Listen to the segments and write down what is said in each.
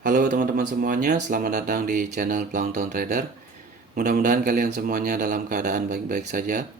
Halo teman-teman semuanya, selamat datang di channel Plankton Trader. Mudah-mudahan kalian semuanya dalam keadaan baik-baik saja.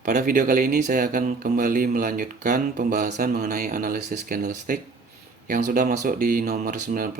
Pada video kali ini saya akan kembali melanjutkan pembahasan mengenai analisis candlestick yang sudah masuk di nomor 98.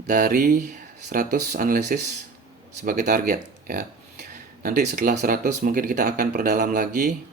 Dari 100 analisis sebagai target ya. Nanti setelah 100 mungkin kita akan perdalam lagi,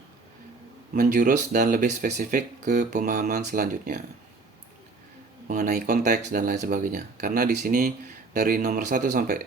menjurus dan lebih spesifik ke pemahaman selanjutnya mengenai konteks dan lain sebagainya. Karena di sini dari nomor 1 sampai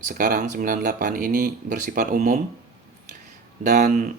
sekarang 98 ini bersifat umum dan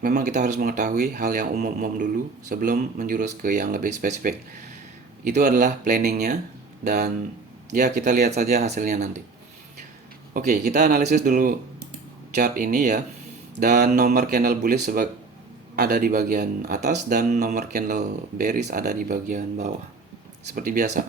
memang kita harus mengetahui hal yang umum-umum dulu sebelum menjurus ke yang lebih spesifik. Itu adalah planningnya dan ya kita lihat saja hasilnya nanti. Oke, kita analisis dulu chart ini ya. Dan nomor candle bullish ada di bagian atas dan nomor candle bearish ada di bagian bawah. Seperti biasa.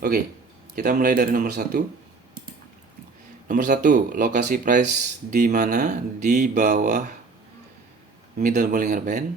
Oke, kita mulai dari nomor 1. Nomor 1, lokasi price di mana? Di bawah middle Bollinger Band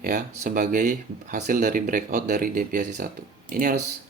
ya, sebagai hasil dari breakout dari deviasi 1. Ini harus,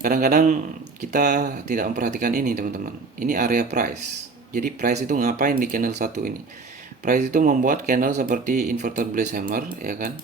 kadang-kadang kita tidak memperhatikan ini teman-teman. Ini area price. Jadi price itu ngapain di candle 1 ini? Price itu membuat candle seperti inverted bullish hammer ya kan,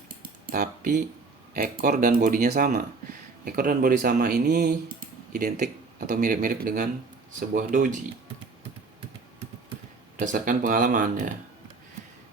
tapi ekor dan bodinya sama. Ekor dan bodi sama ini identik atau mirip-mirip dengan sebuah doji berdasarkan pengalaman ya.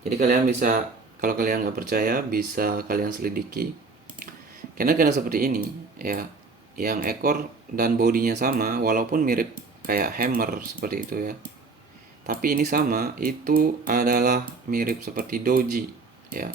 Jadi kalian bisa, kalau kalian nggak percaya bisa kalian selidiki. Karena seperti ini ya, yang ekor dan bodinya sama walaupun mirip kayak hammer seperti itu ya, tapi ini sama, itu adalah mirip seperti doji ya.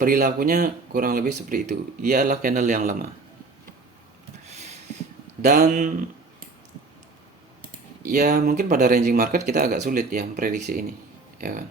Perilakunya kurang lebih seperti itu. Dia adalah candle yang lama. Dan ya mungkin pada ranging market kita agak sulit ya prediksi ini ya kan.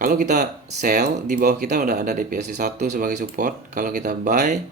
Kalau kita sell, di bawah kita udah ada deviasi 1 sebagai support. Kalau kita buy,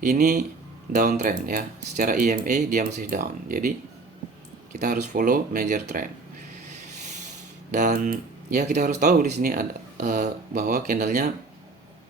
ini downtrend ya. Secara EMA dia masih down. Jadi kita harus follow major trend. Dan ya kita harus tahu di sini ada bahwa candlenya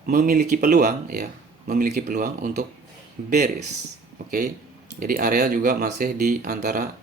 memiliki peluang ya, memiliki peluang untuk bearish. Oke. Jadi area juga masih di antara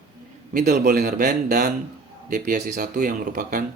middle Bollinger Band dan deviasi 1 yang merupakan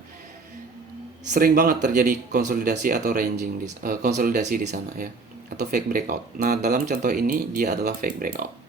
sering banget terjadi konsolidasi atau ranging konsolidasi di sana ya, atau fake breakout. Nah, dalam contoh ini dia adalah fake breakout.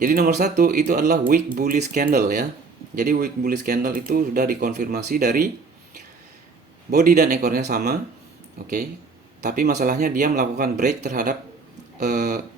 Jadi nomor 1 itu adalah weak bullish candle ya. Jadi weak bullish candle itu sudah dikonfirmasi dari body dan ekornya sama. Oke. Tapi masalahnya dia melakukan break terhadap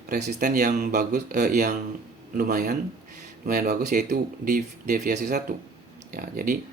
resisten yang bagus, yang lumayan bagus, yaitu di deviasi 1. Ya, jadi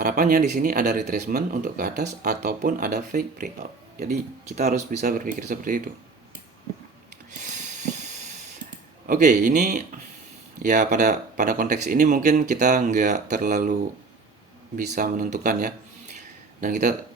harapannya di sini ada retracement untuk ke atas ataupun ada fake breakout. Jadi kita harus bisa berpikir seperti itu. Oke, ini ya pada konteks ini mungkin kita nggak terlalu bisa menentukan ya. Dan kita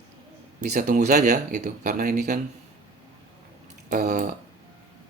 bisa tunggu saja gitu, karena ini kan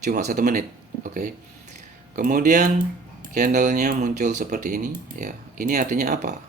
cuma 1 menit. Oke. Kemudian candlenya muncul seperti ini ya. Ini artinya apa?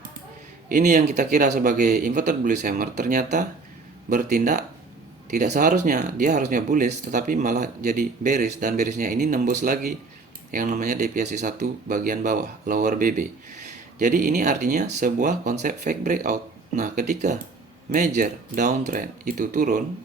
Ini yang kita kira sebagai inverted bullish hammer ternyata bertindak tidak seharusnya. Dia harusnya bullish tetapi malah jadi bearish, dan bearishnya ini nembus lagi yang namanya deviasi 1 bagian bawah, lower BB. Jadi ini artinya sebuah konsep fake breakout. Nah, ketika major downtrend itu turun,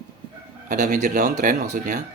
ada major downtrend maksudnya,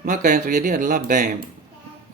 maka yang terjadi adalah BAM.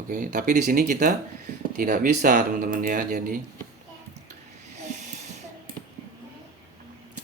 Oke, tapi di sini kita tidak bisa teman-teman ya. Jadi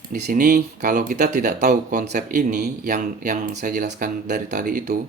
di sini kalau kita tidak tahu konsep ini yang saya jelaskan dari tadi itu,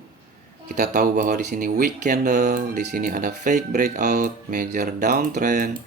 kita tahu bahwa di sini weak candle, di sini ada fake breakout, major downtrend,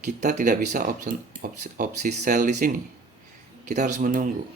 kita tidak bisa opsi sell di sini. Kita harus menunggu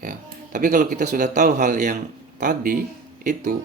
ya. Tapi kalau kita sudah tahu hal yang tadi itu,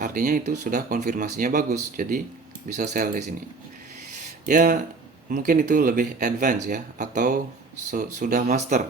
artinya itu sudah konfirmasinya bagus, jadi bisa sell di sini. Ya, mungkin itu lebih advance ya, atau sudah master.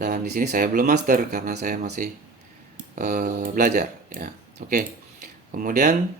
Dan di sini saya belum master karena saya masih belajar ya. Oke. Kemudian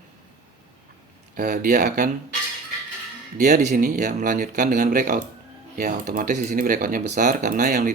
dia di sini ya melanjutkan dengan breakout. Ya, otomatis di sini breakoutnya besar karena yang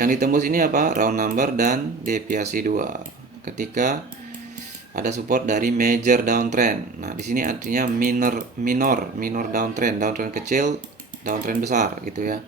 Yang ditembus ini apa? Round number dan deviasi 2. Ketika ada support dari major downtrend. Nah, di sini artinya minor downtrend kecil, downtrend besar gitu ya.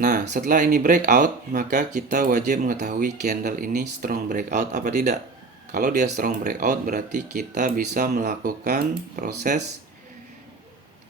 Nah, setelah ini breakout, maka kita wajib mengetahui candle ini strong breakout apa tidak. Kalau dia strong breakout, berarti kita bisa melakukan proses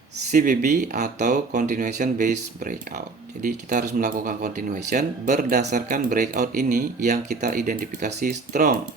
CBB atau continuation based breakout. Jadi kita harus melakukan continuation berdasarkan breakout ini yang kita identifikasi strong.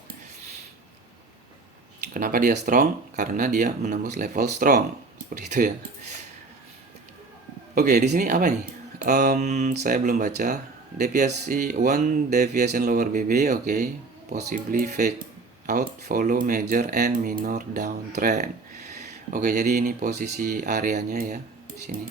Kenapa dia strong? Karena dia menembus level strong. Seperti itu ya. Oke, di sini apa nih? Saya belum baca. Deviasi one deviation lower BB, oke. Possibly fake out, follow major and minor downtrend. Oke, jadi ini posisi areanya ya di sini.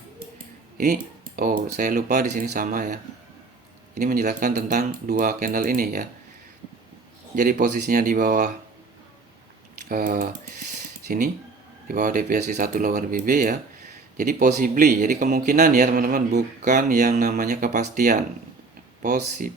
Ini saya lupa di sini sama ya. Ini menjelaskan tentang dua candle ini ya. Jadi posisinya di bawah sini, di bawah deviasi 1 lower BB ya. Jadi possibly, jadi kemungkinan ya teman-teman, bukan yang namanya kepastian.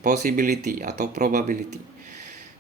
Possibility atau probability.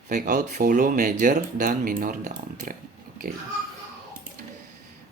Fake out, follow major dan minor downtrend.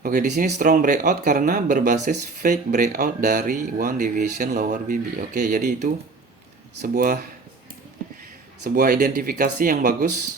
Oke, di sini strong breakout karena berbasis fake breakout dari one deviation lower BB. Oke, jadi itu sebuah identifikasi yang bagus.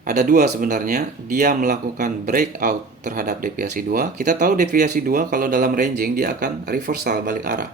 Ada dua sebenarnya. Dia melakukan breakout terhadap deviasi 2. Kita tahu deviasi 2 kalau dalam ranging dia akan reversal balik arah.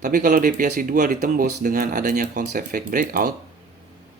Tapi kalau deviasi 2 ditembus dengan adanya konsep fake breakout,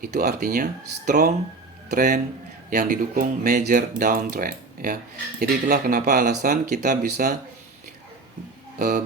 itu artinya strong trend yang didukung major downtrend ya. Jadi itulah kenapa alasan kita bisa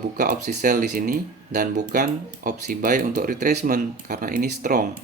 buka opsi sell di sini dan bukan opsi buy untuk retracement karena ini strong.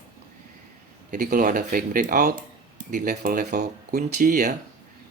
Jadi kalau ada fake breakout di level-level kunci ya,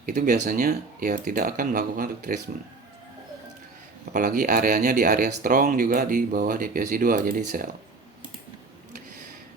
itu biasanya ya tidak akan melakukan retracement. Apalagi areanya di area strong juga di bawah deviasi 2, jadi sell.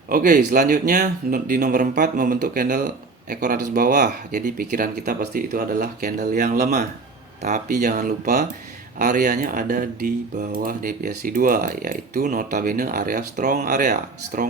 Oke, selanjutnya di nomor 4 membentuk candle ekor atas bawah. Jadi pikiran kita pasti itu adalah candle yang lemah. Tapi jangan lupa areanya ada di bawah deviasi 2, yaitu notabene area, strong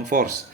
force.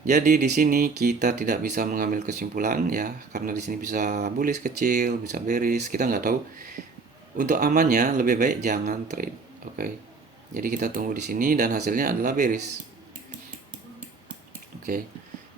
Jadi di sini kita tidak bisa mengambil kesimpulan ya, karena di sini bisa bullish kecil, bisa bearish, kita nggak tahu. Untuk amannya lebih baik jangan trade. Oke. Jadi kita tunggu di sini dan hasilnya adalah bearish. Oke.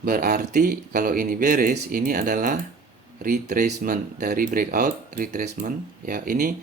Berarti kalau ini bearish, ini adalah retracement dari breakout retracement ya. Ini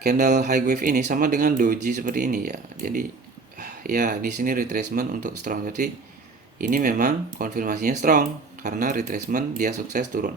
candle high wave ini sama dengan doji seperti ini ya. Jadi ya di sini retracement untuk strong. Jadi ini memang konfirmasinya strong karena retracement dia sukses turun.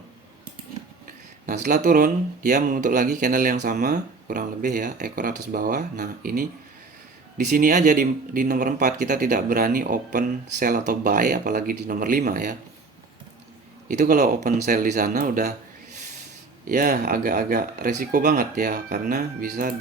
Nah, setelah turun dia membentuk lagi candle yang sama kurang lebih ya, ekor atas bawah. Nah, ini di sini aja di nomor 4 kita tidak berani open sell atau buy, apalagi di nomor 5 ya. Itu kalau open sell di sana udah ya agak-agak resiko banget ya, karena bisa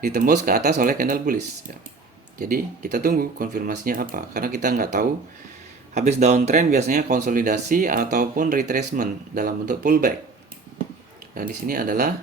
ditembus ke atas oleh candle bullish ya. Jadi kita tunggu konfirmasinya apa, karena kita nggak tahu habis downtrend biasanya konsolidasi ataupun retracement dalam bentuk pullback. Dan di sini adalah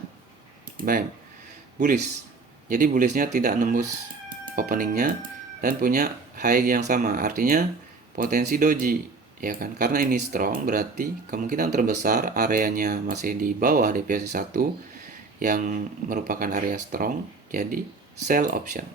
bullish. Jadi bullishnya tidak nembus openingnya dan punya high yang sama, artinya potensi doji ya kan. Karena ini strong berarti kemungkinan terbesar areanya masih di bawah deviasi 1 yang merupakan area strong, jadi sell option.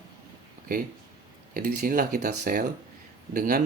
Oke. Jadi disinilah kita sell dengan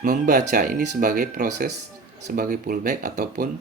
membaca ini sebagai proses, sebagai pullback ataupun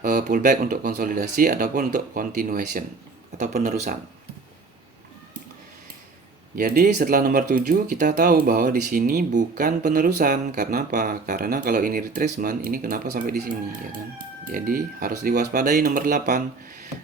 pullback untuk konsolidasi ataupun untuk continuation atau penerusan. Jadi setelah nomor 7 kita tahu bahwa di sini bukan penerusan. Karena apa? Karena kalau ini retracement, ini kenapa sampai di sini ya kan? Jadi harus diwaspadai nomor 8.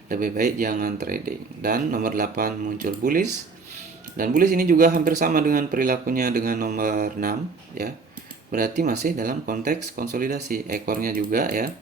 Lebih baik jangan trading. Dan nomor 8 muncul bullish. Dan bullish ini juga hampir sama dengan perilakunya dengan nomor 6 ya. Berarti masih dalam konteks konsolidasi. Ekornya juga ya.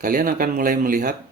Kalian akan mulai melihat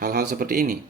hal-hal seperti ini.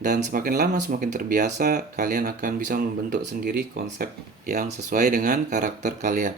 Dan semakin lama semakin terbiasa, kalian akan bisa membentuk sendiri konsep yang sesuai dengan karakter kalian.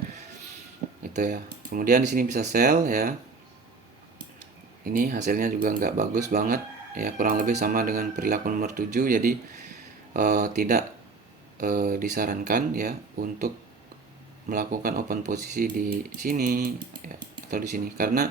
Itu ya. Kemudian di sini bisa sell ya. Ini hasilnya juga nggak bagus banget ya, kurang lebih sama dengan perilaku nomor 7. Jadi tidak disarankan ya untuk melakukan open posisi di sini ya, atau di sini, karena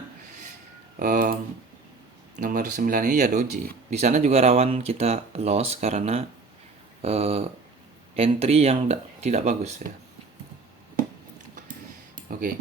nomor 9 ini ya doji. Di sana juga rawan kita loss karena entry yang tidak bagus ya. Oke.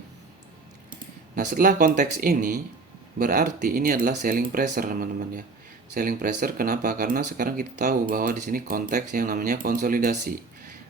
Nah, setelah konteks ini berarti ini adalah selling pressure, teman-teman ya. Selling pressure kenapa? Karena sekarang kita tahu bahwa di sini konteks yang namanya konsolidasi.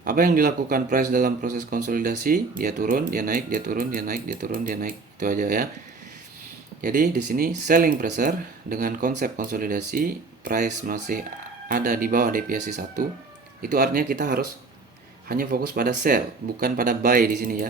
Apa yang dilakukan price dalam proses konsolidasi? Dia turun, dia naik, dia turun, dia naik, dia turun, dia naik. Itu aja ya. Jadi di sini selling pressure dengan konsep konsolidasi, price masih ada di bawah deviasi 1. Itu artinya kita harus hanya fokus pada sell, bukan pada buy di sini ya.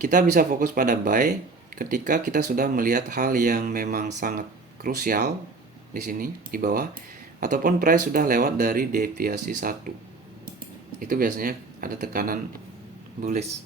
Kita bisa fokus pada buy ketika kita sudah melihat hal yang memang sangat krusial di sini di bawah, ataupun price sudah lewat dari deviasi 1. Itu biasanya ada tekanan bullish.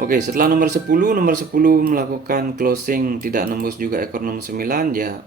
Oke, setelah nomor 10 melakukan closing tidak nembus juga ekor nomor 9 ya,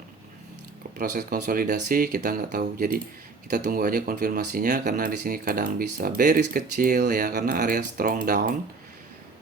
proses konsolidasi kita nggak tahu. Jadi kita tunggu aja konfirmasinya, karena di sini kadang bisa bearish kecil ya, karena area strong down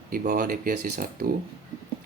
di bawah deviasi 1.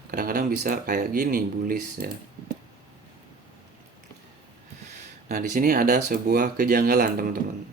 Kadang-kadang bisa kayak gini bullish ya. Nah, di sini ada sebuah kejanggalan, teman-teman.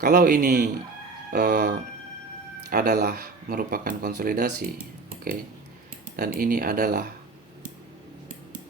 Kalau ini adalah merupakan konsolidasi, oke, dan ini adalah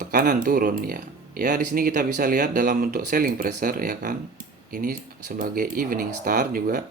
tekanan turun ya. Ya, di sini kita bisa lihat dalam bentuk selling pressure ya kan. Ini sebagai evening star juga.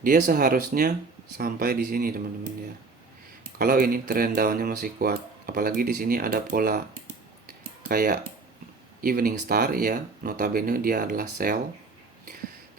Dia seharusnya sampai di sini, teman-teman ya. Kalau ini trend downnya masih kuat, apalagi di sini ada pola kayak evening star ya, notabene dia adalah sell.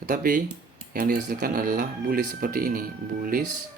Tetapi yang dihasilkan adalah bullish seperti ini, bullish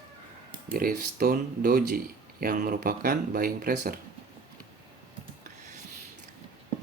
gravestone doji yang merupakan buying pressure.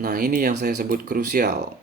Nah, ini yang saya sebut krusial.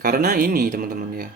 Karena ini, teman-teman ya.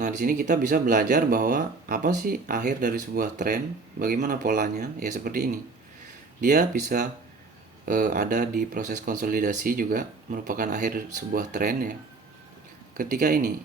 Nah, di sini kita bisa belajar bahwa apa sih akhir dari sebuah tren, bagaimana polanya, ya seperti ini. Dia bisa ada di proses konsolidasi juga, merupakan akhir sebuah tren ya. Ketika ini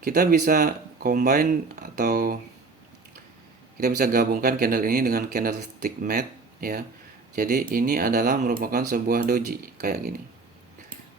kita bisa combine atau kita bisa gabungkan candle ini dengan candlestick mat ya. Jadi ini adalah merupakan sebuah doji kayak gini.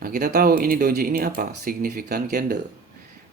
Nah, kita tahu ini doji ini apa? Significant candle.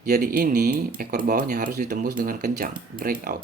Jadi ini ekor bawahnya harus ditembus dengan kencang, breakout.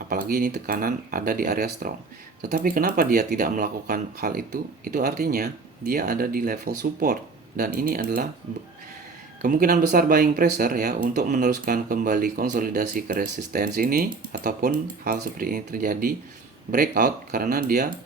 Apalagi ini tekanan ada di area strong. Tetapi kenapa dia tidak melakukan hal itu? Itu artinya dia ada di level support, dan ini adalah kemungkinan besar buying pressure ya untuk meneruskan kembali konsolidasi ke resistensi ini, ataupun hal seperti ini terjadi breakout karena dia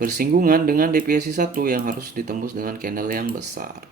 bersinggungan dengan deviasi 1 yang harus ditembus dengan candle yang besar.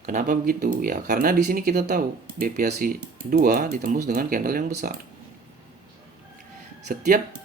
Kenapa begitu? Ya karena di sini kita tahu deviasi 2 ditembus dengan candle yang besar. Setiap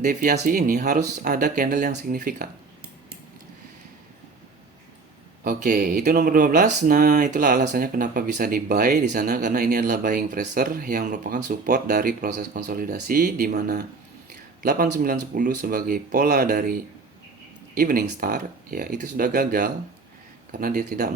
deviasi ini harus ada candle yang signifikan. Oke, itu nomor 12. Nah, itulah alasannya kenapa bisa di buy di sana, karena ini adalah buying pressure yang merupakan support dari proses konsolidasi, di mana 8, 9, 10 sebagai pola dari evening star ya itu sudah gagal karena dia tidak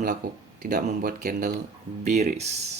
membuat candle bearish.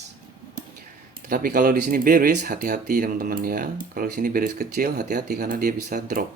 Tetapi kalau di sini bearish, hati-hati teman-teman ya. Kalau di sini bearish kecil, hati-hati karena dia bisa drop.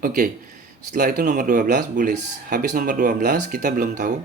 Oke. Setelah itu nomor 12 bullish. Habis nomor 12 kita belum tahu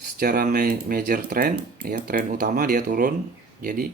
secara major trend ya, trend utama dia turun. Jadi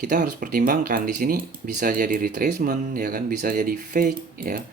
kita harus pertimbangkan di sini bisa jadi retracement ya kan, bisa jadi fake ya,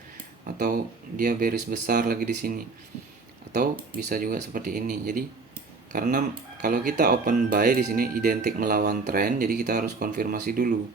atau dia bearish besar lagi di sini. Atau bisa juga seperti ini. Jadi karena kalau kita open buy di sini identik melawan trend, jadi kita harus konfirmasi dulu.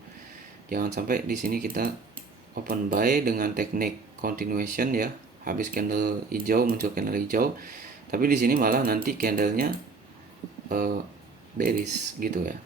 Jangan sampai di sini kita open buy dengan teknik continuation ya, habis candle hijau muncul candle hijau, tapi di sini malah nanti candlenya bearish gitu ya.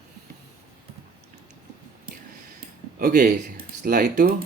Oke, setelah itu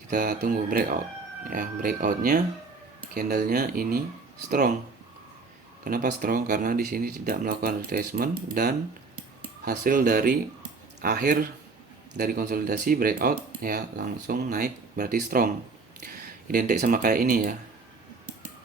kita tunggu breakout ya. Breakoutnya candlenya ini strong. Kenapa strong? Karena di sini tidak melakukan retracement dan hasil dari akhir dari konsolidasi breakout ya langsung naik, berarti strong. Identik sama kayak ini ya.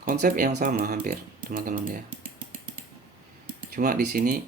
Konsep yang sama hampir, teman-teman ya. Cuma di sini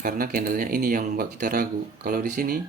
karena candlenya ini yang membuat kita ragu. Kalau di sini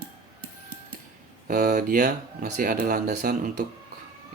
dia masih ada landasan untuk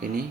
ini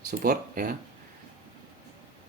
support ya.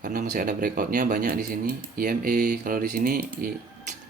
Karena masih ada breakoutnya banyak di sini EMA. Kalau di sini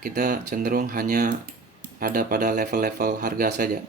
kita cenderung hanya ada pada level-level harga saja.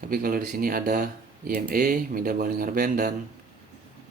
Tapi kalau di sini ada EMA, middle Bollinger Band dan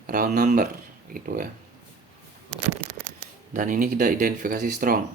round number gitu ya. Dan ini kita identifikasi strong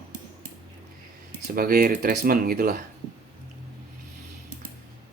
sebagai retracement gitulah.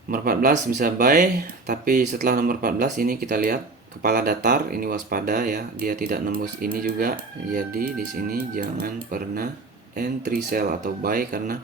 Nomor 14 bisa buy, tapi setelah nomor 14 ini kita lihat kepala datar, ini waspada ya, dia tidak nembus ini juga. Jadi di sini jangan pernah entry sell atau buy karena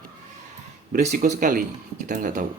berisiko sekali, kita nggak tahu.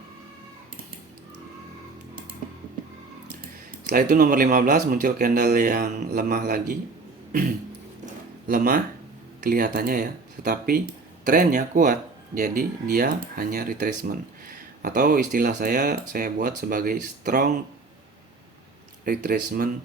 Setelah itu nomor 15 muncul candle yang lemah lagi. Lemah kelihatannya ya, tetapi trennya kuat. Jadi dia hanya retracement. Atau istilah saya buat sebagai strong retracement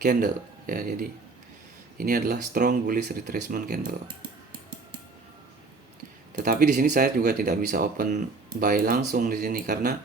candle ya. Jadi ini adalah strong bullish retracement candle. Tetapi di sini saya juga tidak bisa open buy langsung di sini karena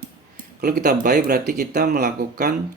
kalau kita buy berarti kita melakukan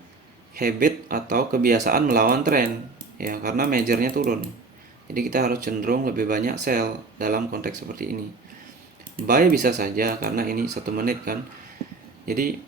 habit atau kebiasaan melawan tren ya, karena majornya turun. Jadi kita harus cenderung lebih banyak sell dalam konteks seperti ini. Buy bisa saja karena ini 1 menit kan. Jadi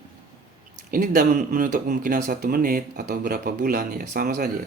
ini tidak menutup kemungkinan 1 menit atau berapa bulan ya, sama saja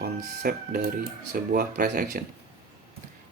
konsep dari sebuah price action.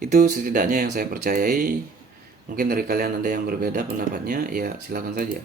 Itu setidaknya yang saya percayai. Mungkin dari kalian ada yang berbeda pendapatnya, ya silakan saja.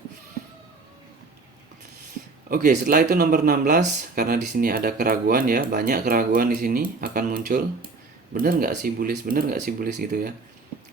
Oke, setelah itu nomor 16, karena di sini ada keraguan ya, banyak keraguan di sini akan muncul. Bener nggak sih bullish, bener nggak sih bullish gitu ya.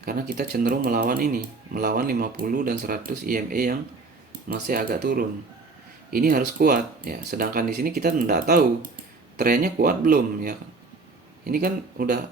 Karena kita cenderung melawan ini, melawan 50 dan 100 EMA yang masih agak turun. Ini harus kuat ya, sedangkan di sini kita tidak tahu trennya kuat belum ya. Ini kan udah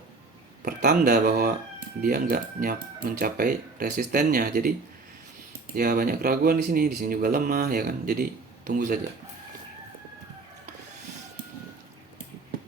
pertanda bahwa dia nggak mencapai resistennya. Jadi ya banyak keraguan di sini juga lemah ya kan. Jadi tunggu saja.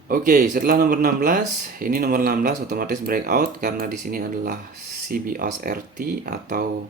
Oke, setelah nomor 16, ini nomor 16 otomatis breakout karena di sini adalah CBOS RT atau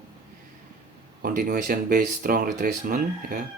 continuation based strong retracement ya.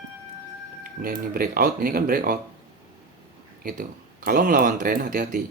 Kemudian ini breakout, ini kan breakout. Gitu. Kalau melawan tren hati-hati.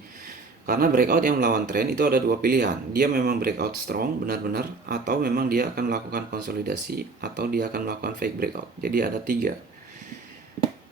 Karena breakout yang melawan tren itu ada 2 pilihan. Dia memang breakout strong benar-benar atau memang dia akan melakukan konsolidasi atau dia akan melakukan fake breakout. Jadi ada 3.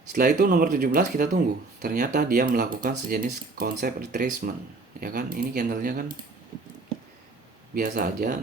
Setelah itu nomor 17 kita tunggu. Ternyata dia melakukan sejenis konsep retracement, ya kan? Ini candlenya kan biasa aja,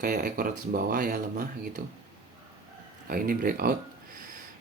kayak ekor atas bawah ya, lemah gitu. Nah, ini breakout.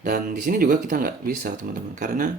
Dan di sini juga kita nggak bisa teman-teman, karena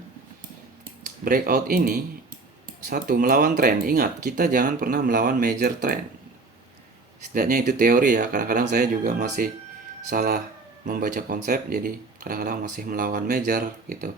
breakout ini satu melawan tren. Ingat, kita jangan pernah melawan major trend. Setidaknya itu teori ya. Kadang-kadang saya juga masih salah membaca konsep, jadi kadang-kadang masih melawan major gitu.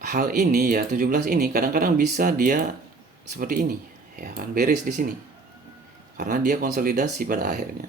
Hal ini ya 17 ini kadang-kadang bisa dia seperti ini ya kan, bearish di sini karena dia konsolidasi pada akhirnya.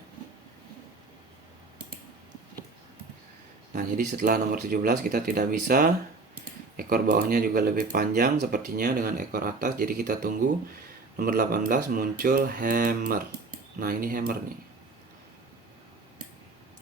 Nah, jadi setelah nomor 17 kita tidak bisa, ekor bawahnya juga lebih panjang sepertinya dengan ekor atas, jadi kita tunggu. Nomor 18 muncul hammer. Nah, ini hammer nih.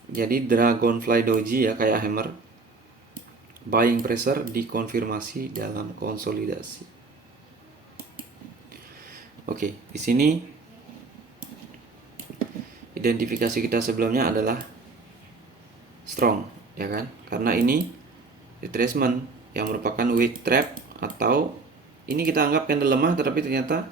Jadi dragonfly doji ya, kayak hammer. Buying pressure dikonfirmasi dalam konsolidasi. Oke, di sini identifikasi kita sebelumnya adalah strong, ya kan? Karena ini retracement yang merupakan weak trap, atau ini kita anggap candle lemah tetapi ternyata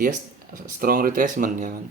dia strong retracement ya kan.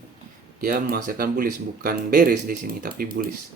Dia menghasilkan bullish, bukan bearish di sini tapi bullish.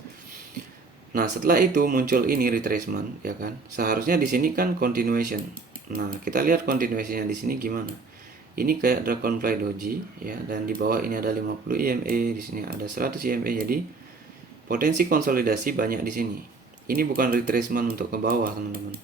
Nah, setelah itu muncul ini retracement ya kan. Seharusnya di sini kan continuation. Nah, kita lihat continuationnya di sini gimana. Ini kayak dragonfly doji ya, dan di bawah ini ada 50 EMA, di sini ada 100 EMA. Jadi potensi konsolidasi banyak di sini. Ini bukan retracement untuk ke bawah, teman-teman.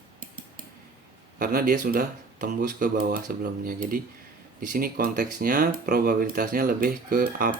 Karena dia sudah tembus ke bawah sebelumnya. Jadi di sini konteksnya probabilitasnya lebih ke up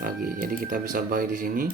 lagi. Jadi kita bisa buy di sini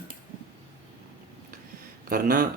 karena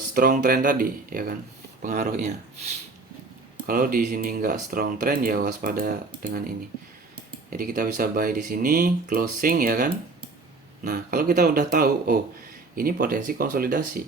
strong trend tadi, ya kan, pengaruhnya. Kalau di sini nggak strong trend ya waspada dengan ini. Jadi kita bisa buy di sini, closing, ya kan. Nah, kalau kita udah tahu, oh ini potensi konsolidasi.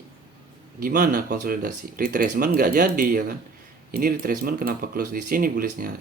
Gimana konsolidasi? Retracement nggak jadi, ya kan. Ini retracement kenapa close di sini bullishnya?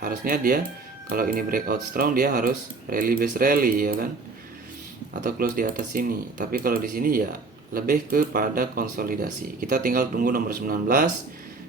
Harusnya dia kalau ini breakout strong dia harus rally base rally, ya kan, atau close di atas sini. Tapi kalau di sini ya lebih kepada konsolidasi. Kita tinggal tunggu nomor 19.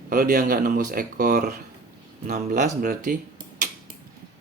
Kalau dia nggak nembus ekor 16 berarti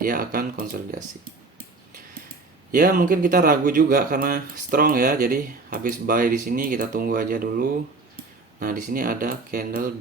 dia akan konsolidasi. Ya mungkin kita ragu juga karena strong ya. Jadi habis buy di sini kita tunggu aja dulu. Nah di sini ada candle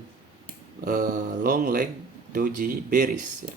long leg doji bearish ya.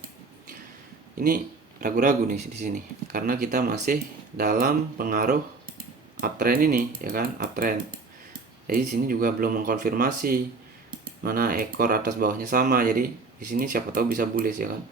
Ini ragu-ragu nih di sini karena kita masih dalam pengaruh uptrend ini, ya kan, uptrend. Jadi di sini juga belum mengkonfirmasi mana ekor atas bawahnya sama. Jadi di sini siapa tahu bisa bullish, ya kan.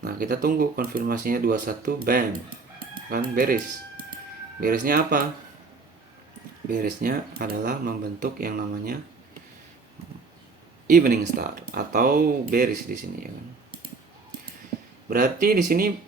Nah, kita tunggu konfirmasinya 21, bam. Kan bearish. Bearishnya apa? Bearishnya adalah membentuk yang namanya evening star atau bearish di sini, ya kan. Berarti di sini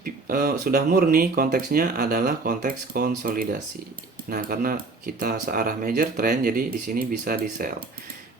sudah murni konteksnya adalah konteks konsolidasi. Nah, karena kita searah major trend, jadi di sini bisa di sell.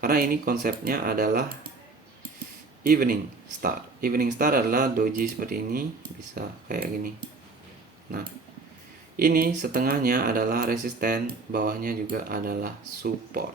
Karena ini konsepnya adalah evening star. Evening star adalah doji seperti ini, bisa kayak gini. Nah, ini setengahnya adalah resisten, bawahnya juga adalah support.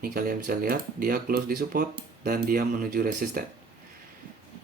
Ini kalian bisa lihat, dia close di support dan dia menuju resisten.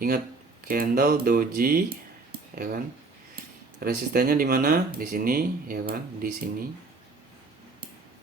Ingat, candle doji, ya kan? Resistennya di mana? Di sini, ya kan? Di sini.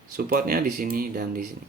Supportnya di sini dan di sini.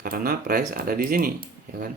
Karena price ada di sini, ya kan?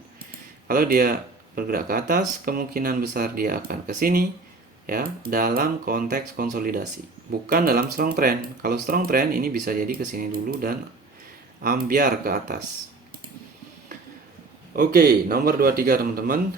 Kalau dia bergerak ke atas, kemungkinan besar dia akan ke sini, ya, dalam konteks konsolidasi, bukan dalam strong trend. Kalau strong trend ini bisa jadi ke sini dulu dan ambiar ke atas. Oke, nomor 23 teman-teman.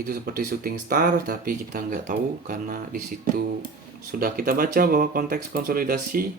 Itu seperti shooting star, tapi kita nggak tahu karena di situ sudah kita baca bahwa konteks konsolidasi,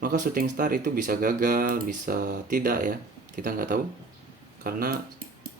maka shooting star itu bisa gagal, bisa tidak, ya. Kita nggak tahu karena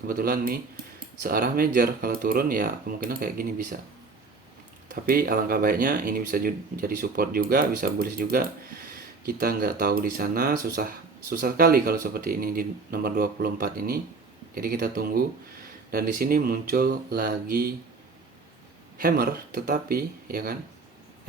kebetulan nih searah major, kalau turun ya kemungkinan kayak gini bisa. Tapi alangkah baiknya ini bisa jadi support juga, bisa bullish juga. Kita nggak tahu di sana, susah sekali kalau seperti ini di nomor 24 ini. Jadi kita tunggu. Dan di sini muncul lagi hammer, tetapi ya kan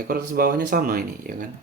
ekor atas bawahnya sama ini, ya kan.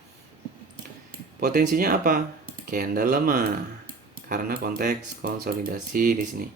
Potensinya apa? Candle lemah karena konteks konsolidasi di sini.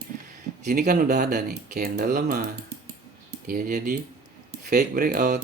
Di sini kan udah ada nih candle lemah. Dia jadi fake breakout.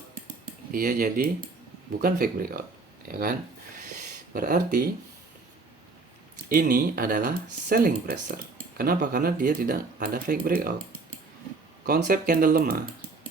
Dia jadi bukan fake breakout, ya kan? Berarti ini adalah selling pressure. Kenapa? Karena dia tidak ada fake breakout. Konsep candle lemah,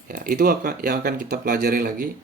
ya, itu yang akan kita pelajari lagi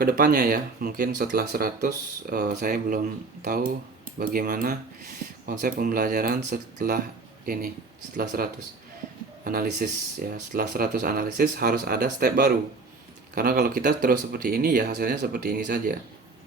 ke depannya, ya. Mungkin setelah 100 saya belum tahu bagaimana konsep pembelajaran setelah ini, setelah 100 analisis, ya. Setelah 100 analisis harus ada step baru. Karena kalau kita terus seperti ini ya hasilnya seperti ini saja,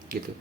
gitu.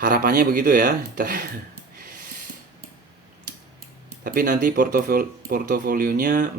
Harapannya begitu, ya. Tapi nanti portofolionya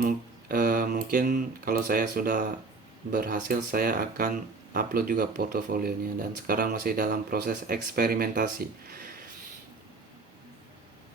mungkin kalau saya sudah berhasil, saya akan upload juga portofolionya. Dan sekarang masih dalam proses eksperimentasi.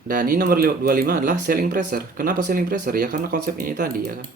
Dan ini nomor 25 adalah selling pressure. Kenapa selling pressure? Ya karena konsep ini tadi, ya kan.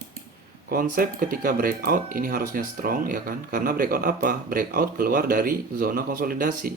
Konsep ketika breakout ini harusnya strong, ya kan. Karena breakout apa? Breakout keluar dari zona konsolidasi.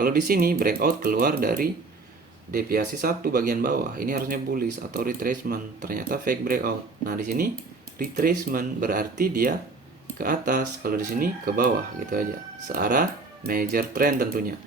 Kalau di sini breakout keluar dari deviasi 1 bagian bawah, ini harusnya bullish atau retracement, ternyata fake breakout. Nah di sini retracement berarti dia ke atas, kalau di sini ke bawah, gitu aja. Searah major trend tentunya.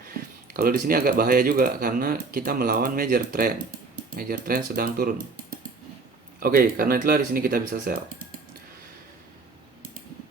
Kalau di sini agak bahaya juga karena kita melawan major trend. Major trend sedang turun. Oke, karena itulah di sini kita bisa sell.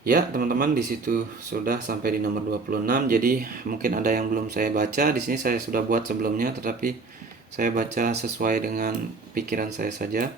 Ya, teman-teman, di situ sudah sampai di nomor 26. Jadi mungkin ada yang belum saya baca. Di sini saya sudah buat sebelumnya, tetapi saya baca sesuai dengan pikiran saya saja.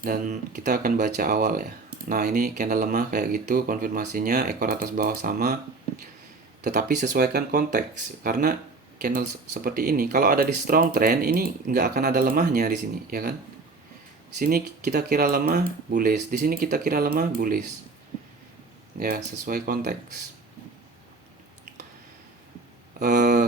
Dan kita akan baca awal, ya. Nah, ini candle lemah kayak gitu, konfirmasinya ekor atas bawah sama. tetapi sesuaikan konteks, karena candle seperti ini kalau ada di strong trend ini nggak akan ada lemahnya di sini, ya kan? Sini kita kira lemah bullish, di sini kita kira lemah bullish, ya sesuai konteks.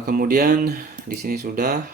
Kemudian di sini sudah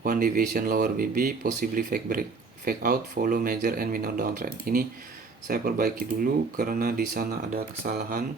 one division lower BB, possibly fake break, fake out, follow major and minor downtrend. Ini saya perbaiki dulu karena di sana ada kesalahan.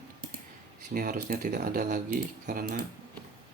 Di sini harusnya tidak ada lagi karena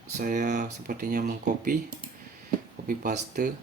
saya sepertinya copy paste.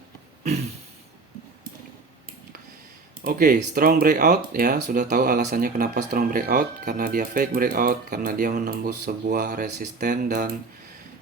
Oke, strong breakout ya, sudah tahu alasannya kenapa strong breakout, karena dia fake breakout, karena dia menembus sebuah resisten dan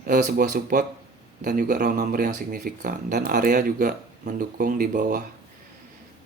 sebuah support dan juga round number yang signifikan, dan area juga mendukung di bawah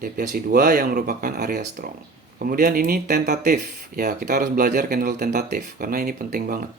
deviasi 2 yang merupakan area strong. Kemudian ini tentatif ya, kita harus belajar candle tentatif karena ini penting banget.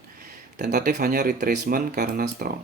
Tentatif hanya retracement karena strong,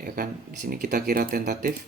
ya kan? Di sini kita kira tentatif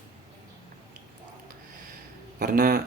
karena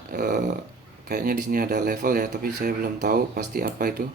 kayaknya di sini ada level ya, tapi saya belum tahu pasti apa itu.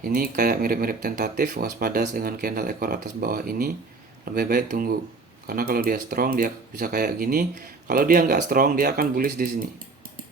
Ini kayak mirip-mirip tentatif, waspada dengan candle ekor atas bawah ini. Lebih baik tunggu, karena kalau dia strong dia bisa kayak gini. Kalau dia nggak strong dia akan bullish di sini.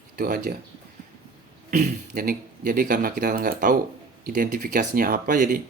Itu aja. jadi karena kita nggak tahu identifikasinya apa, jadi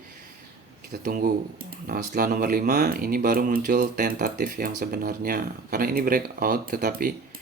kita tunggu. Nah, setelah nomor 5 ini baru muncul tentatif yang sebenarnya, karena ini breakout tetapi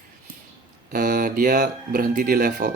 dia berhenti di level.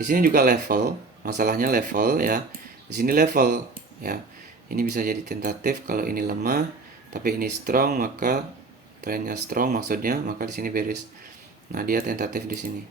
Di sini juga level, masalahnya level ya. Di sini level ya. Ini bisa jadi tentatif kalau ini lemah, tapi ini strong, maka trennya strong maksudnya, maka di sini bearish. Nah, dia tentatif di sini.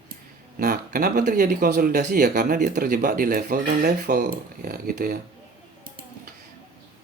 Nah, kenapa terjadi konsolidasi ya? Karena dia terjebak di level dan level ya gitu ya.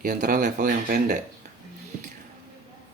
Di antara level yang pendek.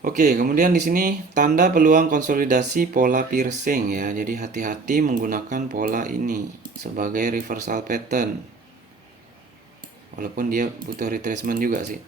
Oke, kemudian di sini tanda peluang konsolidasi pola piercing ya. Jadi hati-hati menggunakan pola ini sebagai reversal pattern. Walaupun dia butuh retracement juga sih.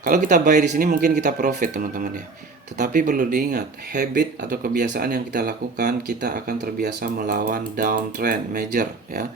Kalau kita buy di sini mungkin kita profit teman-teman ya. Tetapi perlu diingat, habit atau kebiasaan yang kita lakukan, kita akan terbiasa melawan downtrend major ya.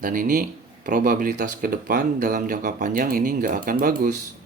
Dan ini probabilitas ke depan dalam jangka panjang ini nggak akan bagus.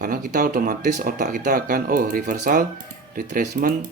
Karena kita otomatis otak kita akan reversal, retracement,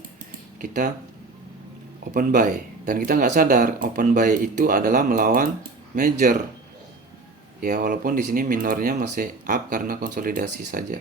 kita open buy, dan kita nggak sadar open buy itu adalah melawan major ya, walaupun di sini minornya masih up karena konsolidasi saja.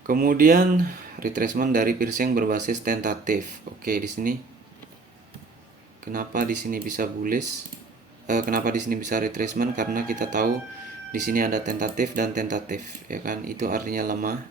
Kemudian retracement dari piercing berbasis tentatif. Oke, di sini kenapa di sini bisa bullish, kenapa di sini bisa retracement, karena kita tahu di sini ada tentatif dan tentatif, ya kan? Itu artinya lemah.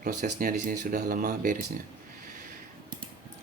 Prosesnya di sini sudah lemah bearishnya.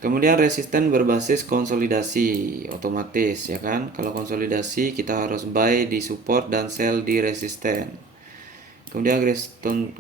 Kemudian resisten berbasis konsolidasi, otomatis ya kan? Kalau konsolidasi kita harus buy di support dan sell di resisten. Kemudian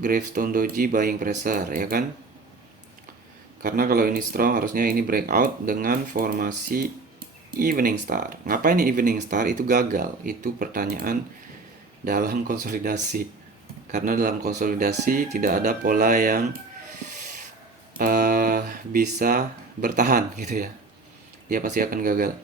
gravestone doji buying pressure, ya kan? Karena kalau ini strong harusnya ini breakout dengan formasi evening star. Ngapain ini evening star? Itu gagal. Itu pertanyaan dalam konsolidasi, karena dalam konsolidasi tidak ada pola yang bisa bertahan gitu ya, dia pasti akan gagal.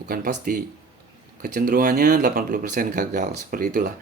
Bukan pasti, kecenderungannya 80% gagal, seperti itulah.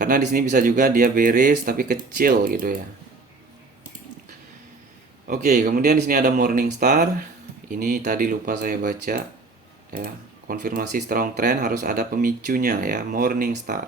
Karena di sini bisa juga dia bearish tapi kecil gitu ya. Oke, kemudian di sini ada morning star. Ini tadi lupa saya baca ya. Konfirmasi strong trend harus ada pemicunya ya, morning star.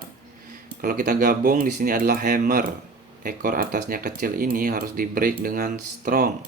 Kalau kita gabung di sini adalah hammer. Ekor atasnya kecil ini harus di break dengan strong.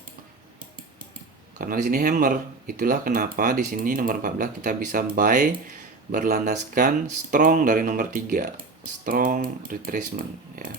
Karena di sini hammer, itulah kenapa di sini nomor 14 kita bisa buy berlandaskan strong dari nomor 3, strong retracement ya.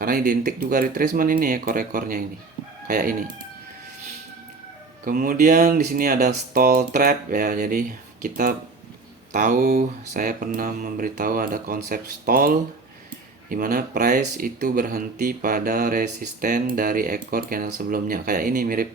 Karena identik juga retracement ini ekor-ekornya ini, kayak ini. Kemudian di sini ada stall trap ya. Jadi kita tahu, saya pernah memberitahu ada konsep stall, dimana price itu berhenti pada resisten dari ekor candle sebelumnya, kayak ini mirip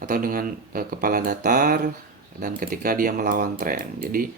atau dengan kepala datar, dan ketika dia melawan tren. Jadi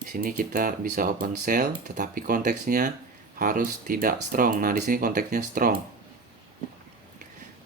di sini kita bisa open sell, tetapi konteksnya harus tidak strong. Nah, di sini konteksnya strong.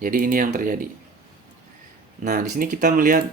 Jadi ini yang terjadi. Nah, di sini kita melihat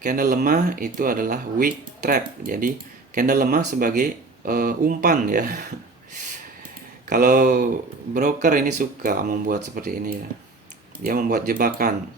candle lemah itu adalah weak trap. Jadi candle lemah sebagai umpan ya. Kalau broker ini suka membuat seperti ini ya. Dia membuat jebakan.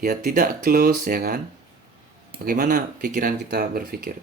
Dia tidak close ya kan. Bagaimana pikiran kita berpikir?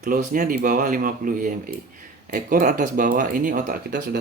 Close-nya di bawah 50 EMA. Ekor atas bawah ini otak kita sudah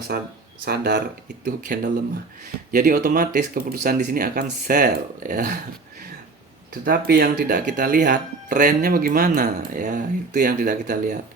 sadar itu candle lemah. Jadi otomatis keputusan di sini akan sell ya. Tetapi yang tidak kita lihat trennya bagaimana ya, itu yang tidak kita lihat.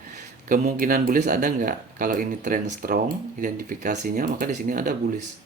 Kemungkinan bullish ada nggak? Kalau ini trend strong identifikasinya, maka di sini ada bullish.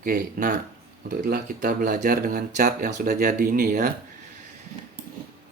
Oke, nah untuk itulah kita belajar dengan chart yang sudah jadi ini ya.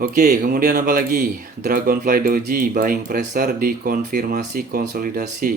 Oke, kemudian apa lagi? Dragonfly Doji, buying pressure dikonfirmasi konsolidasi.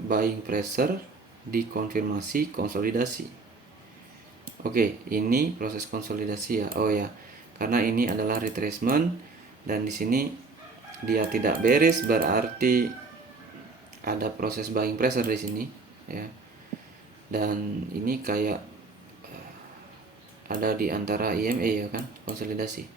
Buying pressure dikonfirmasi konsolidasi. Oke, ini proses konsolidasi ya. Oh ya, karena ini adalah retracement dan di sini dia tidak bearish, berarti ada proses buying pressure di sini ya. Dan ini kayak ada di antara EMA ya kan, konsolidasi.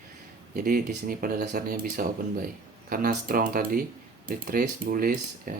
Jadi di sini pada dasarnya bisa open buy. Karena strong tadi, retrace bullish ya.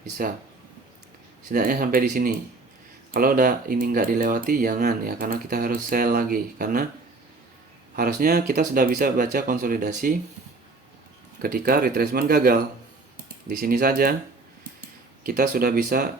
Bisa. Setidaknya sampai di sini. Kalau udah ini nggak dilewati jangan ya, karena kita harus sell lagi. Karena harusnya kita sudah bisa baca konsolidasi ketika retracement gagal. Di sini saja kita sudah bisa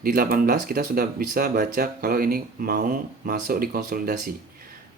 di 18 kita sudah bisa baca kalau ini mau masuk di konsolidasi.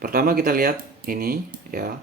Pertama kita lihat ini ya.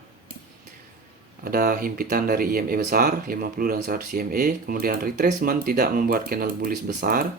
Ada himpitan dari EMA besar 50 dan 100 EMA, kemudian retracement tidak membuat candle bullish besar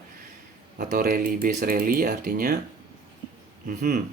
atau rally base rally, artinya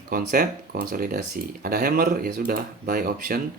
konsep konsolidasi. Ada hammer ya sudah buy option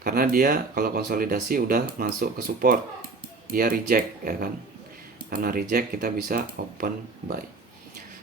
karena dia kalau konsolidasi udah masuk ke support, dia reject ya kan. Karena reject kita bisa open buy.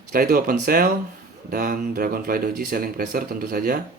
Setelah itu open sell dan Dragonfly Doji selling pressure tentu saja.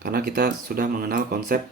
Karena kita sudah mengenal konsep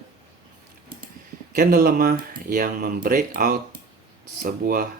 candle lemah yang membreak out sebuah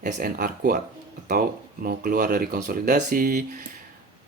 SNR kuat atau mau keluar dari konsolidasi,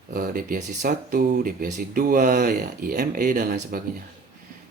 deviasi 1, deviasi 2 ya, EMA dan lain sebagainya.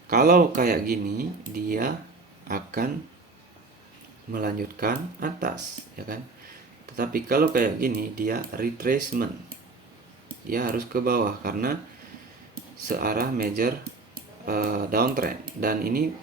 Kalau kayak gini dia akan melanjutkan atas ya kan. Tetapi kalau kayak gini dia retracement. Dia harus ke bawah karena searah major downtrend dan ini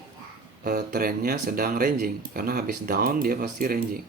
trennya sedang ranging karena habis down dia pasti ranging.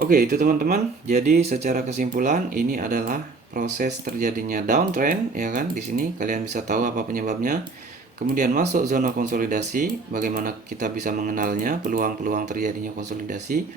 Oke, itu teman-teman. Jadi secara kesimpulan ini adalah proses terjadinya downtrend ya kan. Di sini kalian bisa tahu apa penyebabnya. Kemudian masuk zona konsolidasi, bagaimana kita bisa mengenalnya, peluang-peluang terjadinya konsolidasi.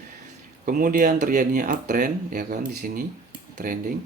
Kemudian terjadinya uptrend ya kan di sini trending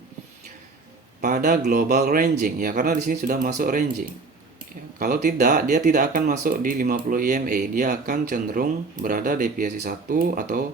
pada global ranging ya karena di sini sudah masuk ranging. Ya, kalau tidak, dia tidak akan masuk di 50 EMA, dia akan cenderung berada deviasi 1 atau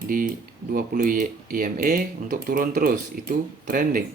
di 20 EMA untuk turun terus, itu trending.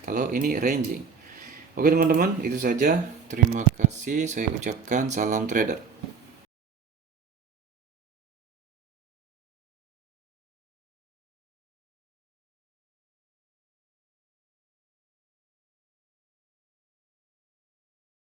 Kalau ini ranging. Oke teman-teman, itu saja. Terima kasih, saya ucapkan salam trader.